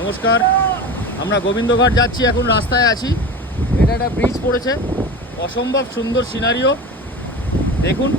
নমস্কার, আমরা গোবিন্দঘাট যাচ্ছি, এখন রাস্তায় আছি। এটা একটা ব্রিজ পড়েছে, অসম্ভব সুন্দর সিনারিও। দেখুন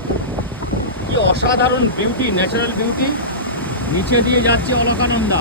কি অসাধারণ বিউটি, ন্যাচারাল বিউটি। নিচে দিয়ে যাচ্ছে অলকানন্দা,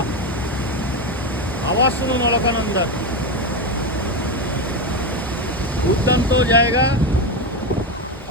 আওয়াজ শুনুন অলকানন্দা। দুর্দান্ত জায়গা,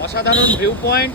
অসাধারণ ভিউ পয়েন্ট।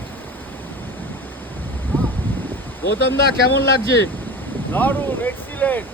গৌতম দা, কেমন লাগছে? দারুণ, এক্সিলেন্ট।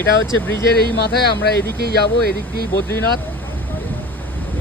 এটা হচ্ছে ব্রিজের এই মাথায়, আমরা এদিকেই যাব, এদিক দিয়েই বদ্রীনাথ,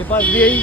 এপাশ দিয়েই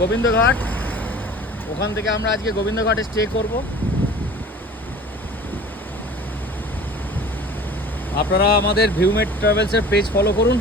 গোবিন্দঘাট। ওখান থেকে আমরা আজকে গোবিন্দঘাটে স্টে করব। আপনারা আমাদের ভিউমেট ট্রাভেলসের পেজ ফলো করুন,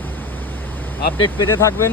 আপডেট পেতে থাকবেন।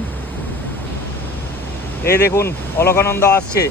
এই দেখুন অলকানন্দা আসছে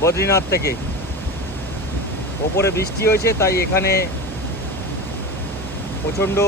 বদ্রীনাথ থেকে। ওপরে বৃষ্টি হয়েছে, তাই এখানে প্রচণ্ড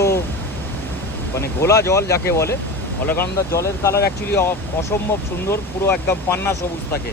মানে ঘোলা জল যাকে বলে। অলকানন্দার জলের কালার অ্যাকচুয়ালি অসম্ভব সুন্দর, পুরো একদম পান্না সবুজ থাকে।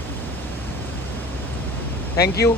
Thank you.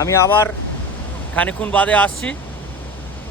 আমি আবার খানিকক্ষণ বাদে আসছি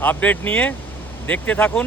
আপডেট নিয়ে। দেখতে থাকুন,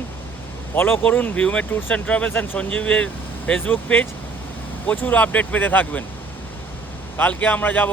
ফলো করুন Viewmate tours and travels and সঞ্জীবের ফেসবুক পেজ। প্রচুর আপডেট পেতে থাকবেন। কালকে আমরা যাব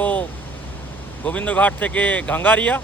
গোবিন্দঘাট থেকে গাঙ্গারিয়া,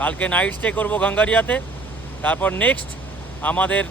কালকে নাইট স্টে করবো গাঙ্গারিয়াতে। তারপর নেক্সট আমাদের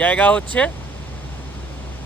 জায়গা হচ্ছে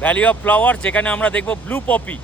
ভ্যালি অফ ফ্লাওয়ার, যেখানে আমরা দেখব ব্লু পপি।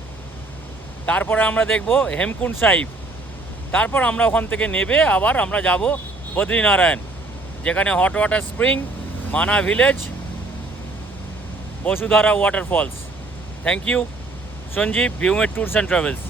তারপরে আমরা দেখব হেমকুণ্ড সাহিব। তারপর আমরা ওখান থেকে নেবে আবার আমরা যাব বদ্রীনারায়ণ, যেখানে hot water spring, Mana village, Vasudhara waterfalls. Thank you Sanjeev, Viewmate tours and travels.